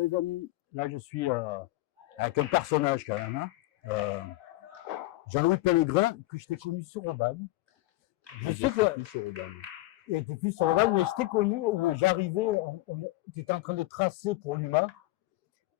Bonjour les amis, là je suis avec un personnage quand même, hein. Jean-Louis Pellegrin, que je t'ai connu sur Aubagne. Je sais que plus sur Aubagne. tu étais plus sur Aubagne, mais je t'ai connu où j'arrivais, tu étais en train de tracer pour l'UMA.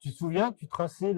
Tu te souviens, tu traçais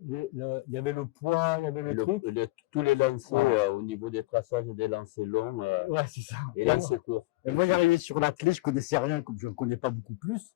il y avait le poids, il y avait le truc. Tous les lancers au niveau des traçages et des lancers longs Ouais, c'est ça. et lancers courts. Et moi j'arrivais sur l'athlé, je connaissais rien, comme je ne connais pas beaucoup plus.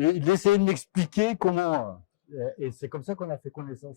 Et il essayait de m'expliquer comment. Et c'est comme ça qu'on a fait connaissance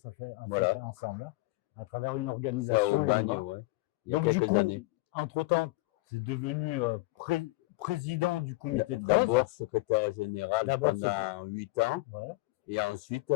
ensemble, hein, à travers une organisation. Aubagne, ouais. Il y a donc, quelques années. Entre-temps, c'est devenu président du comité de D'abord secrétaire général pendant 8 ans. Ouais. Et ensuite,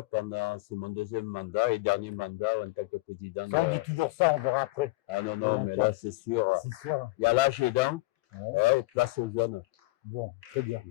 c'est mon deuxième mandat et dernier mandat en tant que président. Ça, on dit toujours ça, on verra après. Ah non, mais là, c'est sûr. C'est sûr. Il y a l'âge aidant, place aux jeunes. Bon, très bien.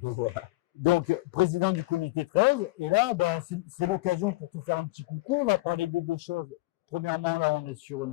Donc, président du comité 13, et là, ben, c'est l'occasion pour te faire un petit coucou. On va parler de deux choses. Premièrement, là, on est sur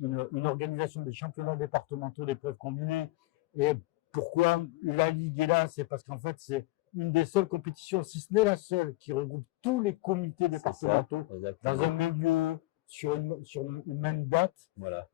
une organisation des championnats départementaux d'épreuves combinées. Et pourquoi la Ligue est là? C'est parce qu'en fait, c'est une des seules compétitions, si ce n'est la seule, qui regroupe tous les comités départementaux dans un même lieu, sur une même date. Voilà.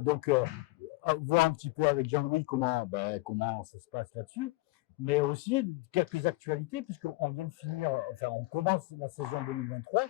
Donc, voir un petit peu avec Jean-Louis comment ça se passe là-dessus. Mais aussi quelques actualités, puisqu'on vient de finir, enfin, on commence la saison 2023,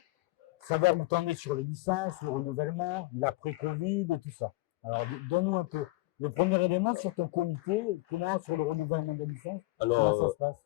savoir où t'en es sur les licences, le renouvellement, l'après-Covid et tout ça. Alors, donne-nous un peu. Le premier élément sur ton comité, comment sur le renouvellement des licences, comment ça se passe?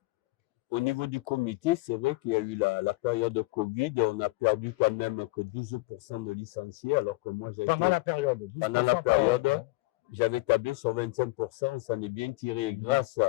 Au niveau du comité, c'est vrai qu'il y a eu la période de Covid, on a perdu quand même que 12% de licenciés, alors que moi j'ai Pendant la période, j'avais tablé sur 25%, on s'en est bien tiré grâce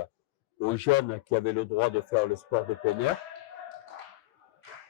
aux jeunes qui avaient le droit de faire le sport de plein air.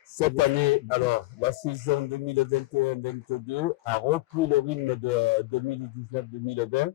Cette année, alors, la saison 2021-22 a repris le rythme de 2019-2020.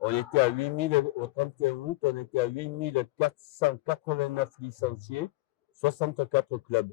On était à 8000, au 31 août, on était à 8489 licenciés, 64 clubs.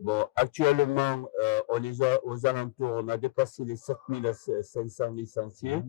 Bon, actuellement, on est aux alentours, on a dépassé les 7500 licenciés.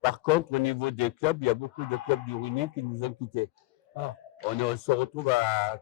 Par contre, au niveau des clubs, il y a beaucoup de clubs du Runier qui nous ont quittés. On se retrouve à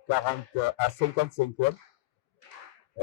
55 clubs,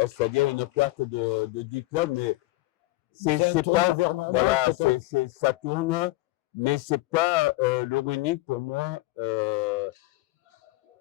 c'est-à-dire une perte de 10 clubs, mais c'est pas voilà, ça tourne, mais c'est pas le Runier pour moi.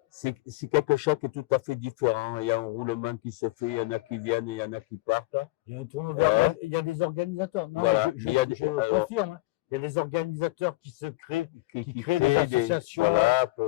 C'est quelque chose qui est tout à fait différent. Il y a un roulement qui se fait, il y en a qui viennent, il y en a qui partent. Il y a un tournoi il y a des organisateurs. Non, voilà. je confirme. Il y a des organisateurs qui se créent, qui créent des associations,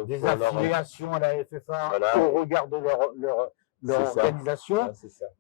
des affiliations à la FFA au regard de leur organisation.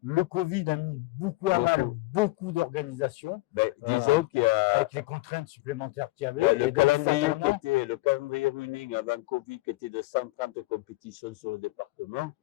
Le Covid a mis beaucoup à mal beaucoup d'organisations. Disons qu'il y a avec les contraintes supplémentaires qu'il y avait. Le calendrier running avant Covid qui était de 130 compétitions sur le département.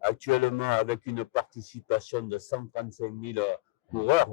Actuellement, avec une participation de 135 000 coureurs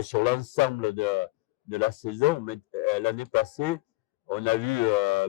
sur l'ensemble de la saison, mais l'année passée, on a eu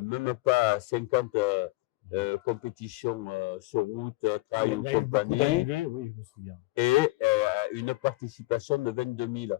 même pas 50 compétitions sur route, trail ou compagnie, oui, je me souviens. Et une participation de 22 000.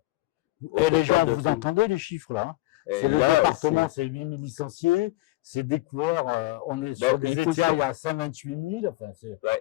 Et les gens, vous entendez les chiffres là, hein? C'est le département, c'est 8 000 licenciés, c'est des coureurs, on est sur des étiailles, il y a 128 000. Enfin,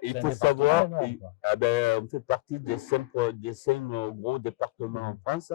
il faut savoir, on fait partie des 5 gros départements en France.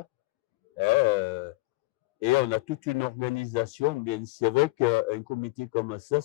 Et on a toute une organisation, mais c'est vrai qu'un comité comme ça,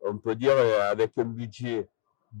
on peut dire, avec un budget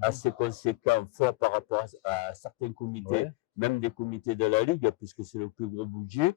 assez conséquent, fort par rapport à certains comités, même des comités de la Ligue, puisque c'est le plus gros budget,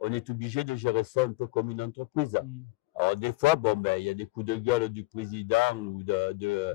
on est obligé de gérer ça un peu comme une entreprise. Alors des fois, il y a des coups de gueule du président ou de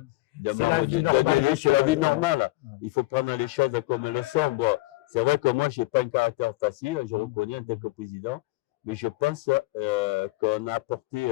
membres de c'est la vie normale. Il faut prendre les choses comme elles sont. Bon, c'est vrai que moi, je n'ai pas un caractère facile, je reconnais en tant que président, mais je pense qu'on a apporté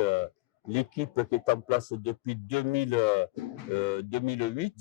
l'équipe qui est en place depuis 2008,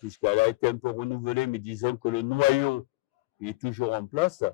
puisqu'elle a été un peu renouvelée, mais disons que le noyau est toujours en place.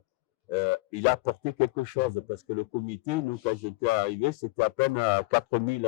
Il a apporté quelque chose, parce que le comité, nous, quand j'étais arrivé, c'était à peine 4000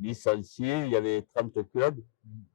licenciés, il y avait 30 clubs.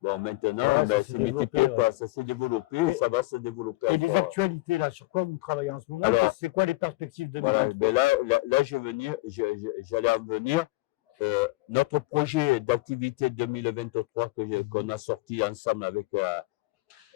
Bon, maintenant, c'est multiplié, ça s'est développé et ça va se développer. Et les actualités, là, sur quoi vous travaillez en ce moment? C'est quoi les perspectives de 2023? Là, j'allais en venir. notre projet d'activité 2023 qu'on a sorti ensemble avec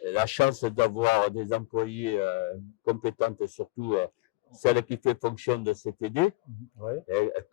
la chance d'avoir des employés compétentes, surtout celle qui fait fonction de CTD,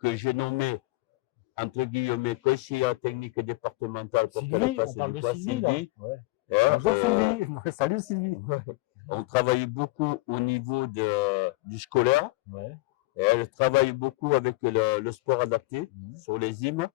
que j'ai nommé entre guillemets conseillère technique départementale pour qu'elle fasse du poids, Sylvie. Bonjour Sylvie. Salut Sylvie. On travaille beaucoup au niveau du scolaire. Et elle travaille beaucoup avec le sport adapté sur les IM.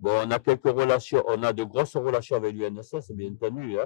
Bon, on a quelques relations, on a de grosses relations avec l'UNSS, bien entendu.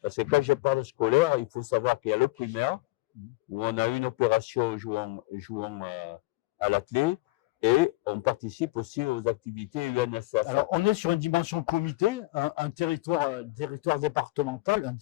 Parce que quand je parle scolaire, il faut savoir qu'il y a le primaire, où on a une opération jouant à l'athlé, et on participe aussi aux activités UNSS. Alors, on est sur une dimension comité, un territoire départemental,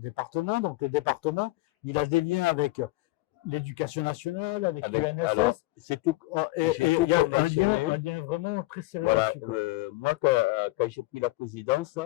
département. Donc, le département, il a des liens avec l'éducation nationale, avec l'UNSS. C'est tout. Et il y a un lien vraiment très sérieux. Voilà. Moi, quand j'ai pris la présidence,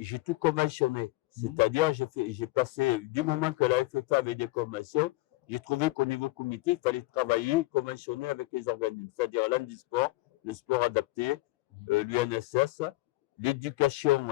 j'ai tout conventionné. C'est-à-dire, j'ai passé, du moment que la FFA avait des conventions, j'ai trouvé qu'au niveau comité, il fallait travailler, conventionner avec les organismes, c'est-à-dire l'handisport, le sport adapté, l'UNSS, l'éducation,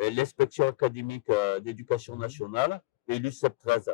l'inspection académique d'éducation nationale et l'UCEP 13.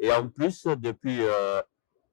Et en plus, depuis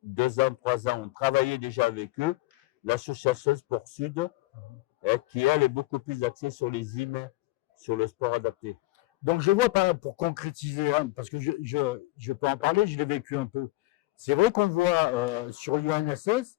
2 ans, 3 ans, on travaillait déjà avec eux, l'association Sport Sud, qui elle est beaucoup plus axée sur les IM, sur le sport adapté. Donc je vois, pour concrétiser, parce que je peux en parler, je l'ai vécu un peu. C'est vrai qu'on voit sur l'UNSS,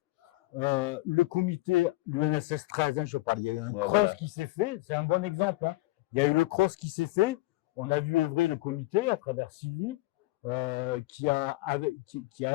le comité, l'UNSS 13, je parle, il y a eu un cross qui s'est fait, c'est un bon exemple. Il y a eu le cross qui s'est fait, on a vu œuvrer le comité à travers Sylvie, qui a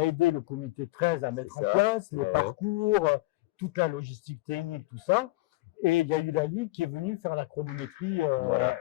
aidé le comité 13 à mettre en place les parcours, toute la logistique technique, tout ça. Et il y a eu la Ligue qui est venue faire la chronométrie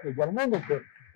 également. Donc,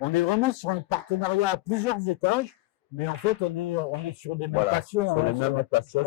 on est vraiment sur un partenariat à plusieurs étages, mais en fait, on est sur des mêmes passions. Sur les mêmes passions,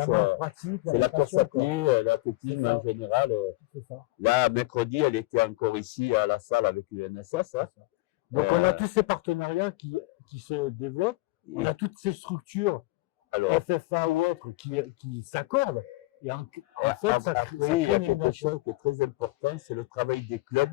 c'est la course à pied, l'athlétisme en général. Là, mercredi, elle était encore ici à la salle avec l'UNSS. Donc, on a tous ces partenariats qui se développent. On a toutes ces structures, FFA ou autres, qui s'accordent. Et en fait, après, il y a quelque chose qui est très important, c'est le travail des clubs.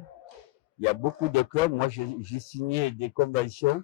Il y a beaucoup de clubs. Moi, j'ai signé des conventions,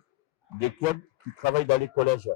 des clubs qui travaillent dans les collèges.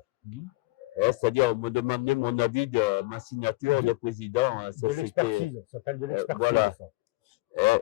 C'est-à-dire, on me demandait mon avis de ma signature de président. De l'expertise, ça s'appelle de l'expertise. Voilà.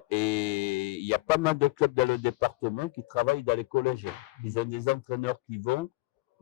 Et il y a pas mal de clubs dans le département qui travaillent dans les collèges. Ils ont des entraîneurs qui vont.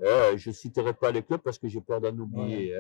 Je ne citerai pas les clubs parce que j'ai peur d'en oublier.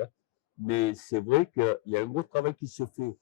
Mais c'est vrai qu'il y a un gros travail qui se fait.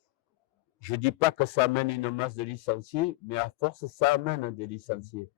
Je ne dis pas que ça amène une masse de licenciés, mais à force, ça amène des licenciés.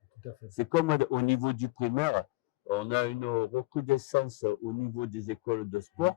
C'est comme au niveau du primaire, on a une recrudescence au niveau des écoles de sport.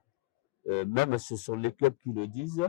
Même ce sont les clubs qui le disent.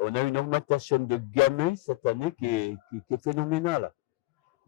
On a une augmentation de gamins cette année qui est phénoménale.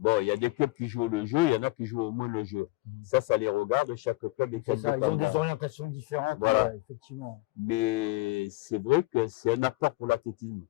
Bon, il y a des clubs qui jouent le jeu, il y en a qui jouent au moins le jeu. Ça les regarde, chaque club est indépendant. Ils ont des orientations différentes, effectivement. Mais c'est vrai que c'est un apport pour l'athlétisme.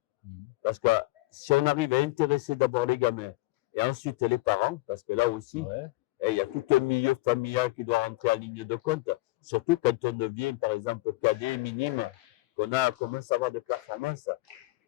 Parce que si on arrive à intéresser d'abord les gamins et ensuite les parents, parce que là aussi, il y a tout un milieu familial qui doit rentrer en ligne de compte, surtout quand on devient, par exemple, cadet, minime, qu'on commence à avoir des performances.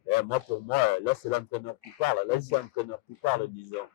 Et moi, pour moi, là, c'est l'entraîneur qui parle, là, c'est l'entraîneur qui parle, disons.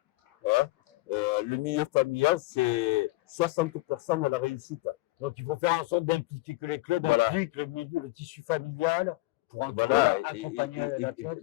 Le milieu familial, c'est 60% de la réussite. Donc, il faut faire en sorte d'impliquer, que les clubs impliquent le tissu familial pour accompagner l'athlète.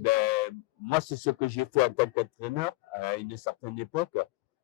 Moi, c'est ce que j'ai fait en tant qu'entraîneur à une certaine époque.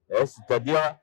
C'est-à-dire,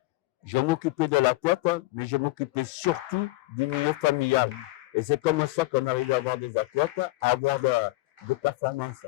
je m'occupais de l'athlète, mais je m'occupais surtout du milieu familial. Et c'est comme ça qu'on arrive à avoir des athlètes, à avoir de performances.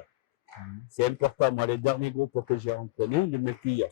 C'est important. Moi, les derniers groupes que j'ai entraînés, mes filles,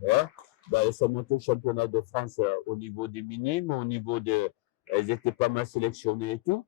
elles sont montées au championnat de France au niveau des minimes, au niveau de. Elles étaient pas mal sélectionnées et tout.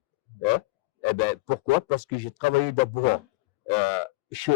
Pourquoi? Parce que j'ai travaillé d'abord chez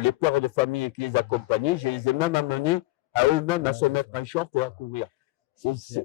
les pères de famille qui les accompagnaient. Je les ai même amenés à eux-mêmes à se mettre en short et à courir.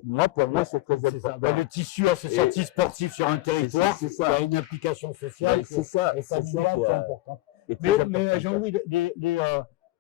Moi, pour moi, c'est très important. Le tissu associatif sportif sur un territoire, il y a une implication sociale. C'est ça. Et familiale, c'est important. Mais Jean-Louis,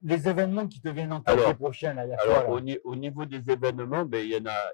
les événements qui te viennent en tête les prochaines. Au niveau des événements, il y en a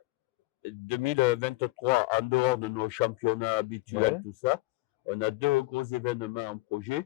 2023 en dehors de nos championnats habituels, tout ça. On a 2 gros événements en projet.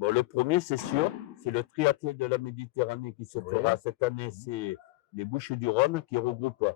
Bon, le premier, c'est sûr, c'est le triathlon de la Méditerranée qui se fera cette année. C'est les Bouches-du-Rhône qui regroupent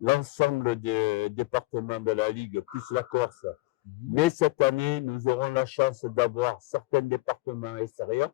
l'ensemble des départements de la Ligue, plus la Corse. Mais cette année, nous aurons la chance d'avoir certains départements extérieurs,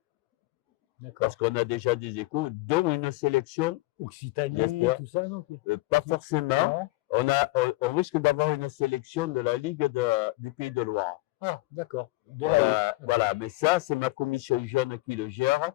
parce qu'on a déjà des échos, dont une sélection. Occitanie, tout ça, non? Pas forcément. On risque d'avoir une sélection de la Ligue du Pays de Loire. Ah, d'accord. Voilà, mais ça, c'est ma commission jeune qui le gère.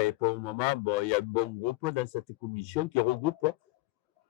Et pour le moment, bon, il y a un bon groupe dans cette commission qui regroupe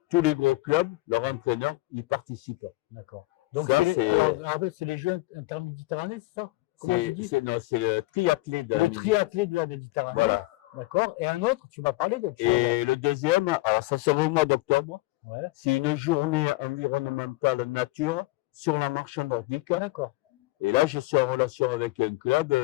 tous les gros clubs, leurs entraîneurs, ils participent. D'accord. Donc, c'est les Jeux interméditerranéens, c'est ça? C'est le triathlon de la Méditerranée. Voilà. D'accord. Et un autre, tu m'as parlé d'autre chose. Et le deuxième, alors ça sera au mois d'octobre. Ouais. C'est une journée environnementale nature sur la marche nordique. D'accord. Et là, je suis en relation avec un club.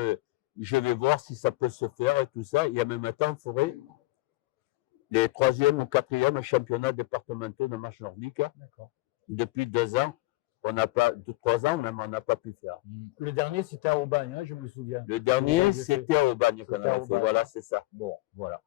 Je vais voir si ça peut se faire et tout ça. Et en même temps, il faudrait les 3e ou 4e championnats départementaux de marche nordique. Depuis 2 ans, on n'a pas, 3 ans même, on n'a pas pu faire. Le dernier, c'était à Aubagne, hein, je me souviens. Le dernier, c'était à Aubagne qu'on avait fait. Voilà, c'est ça. Bon, voilà.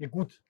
Écoute,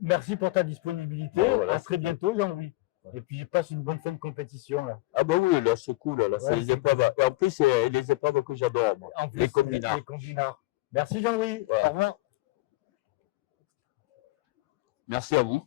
merci pour ta disponibilité. Voilà, à très bientôt, Jean-Louis. Et puis, passe une bonne fin de compétition. Là. Ah ben oui, là, c'est cool. Là, c'est les épreuves. Cool. Et en plus, c'est les épreuves que j'adore, moi. Les combinards. Les combinards. Merci, Jean-Louis. Voilà. Au revoir. Merci à vous.